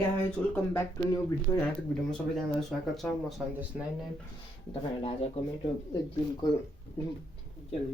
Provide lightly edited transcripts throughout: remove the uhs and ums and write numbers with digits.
Guys welcome back to new video. यहाँको भिडियोमा सबैजनालाई स्वागत छ। म सन्देश 99 तपाईँहरूलाई आजको मेरो एक दिनको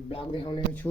ब्लग देखाउने छु।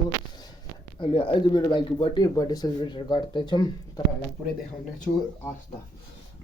अनि आज मेरो भाइको बर्थडे सेलिब्रेट गर्दैछौँ। तपाईँहरूलाई पुरै देखाउने छु। हस् त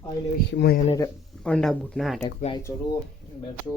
अहिले म यहाँनिर अन्डा भुट्न आँटेको गाइजहरू भेट्छु।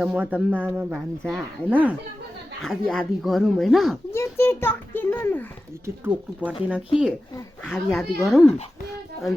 म त मामा भान्जा होइन आधी आधी गरौँ होइन। यो टोक्नु पर्दैन कि आधी आधी गरौँ। अनि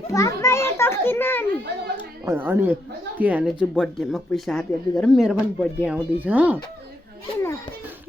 त्यो हाने चाहिँ बर्थडेमा पैसा आधी आधी गरौँ। मेरो पनि बर्थडे आउँदैछ।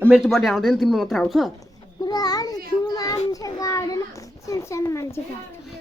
मेरो चाहिँ बर्थडे आउँदैन, तिम्रो मात्र आउँछ।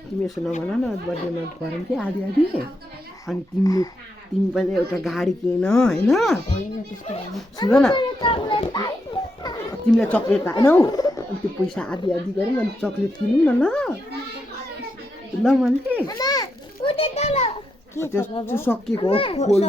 तिमी यसो नभन न, बर्थडेमा गरौँ कि आधी आधी। अनि तिमी पनि एउटा गाडी किन होइन। सुन न, तिमीलाई चक्लेट खाएनौ, अनि त्यो पैसा आधी आधी गरौँ अनि चक्लेट किनौँ न ल मैले त्यो सकिएको हो खोल।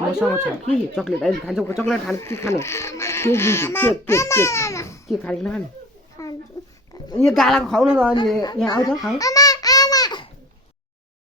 मसँग छ कि चक्लेट। अहिले खान्छौ चक्लेट खाने के खाने? केक दिन्छु। के खाने नखाने? यो गालाको खाऊ न त। अनि यहाँ आउँछ खाऊ।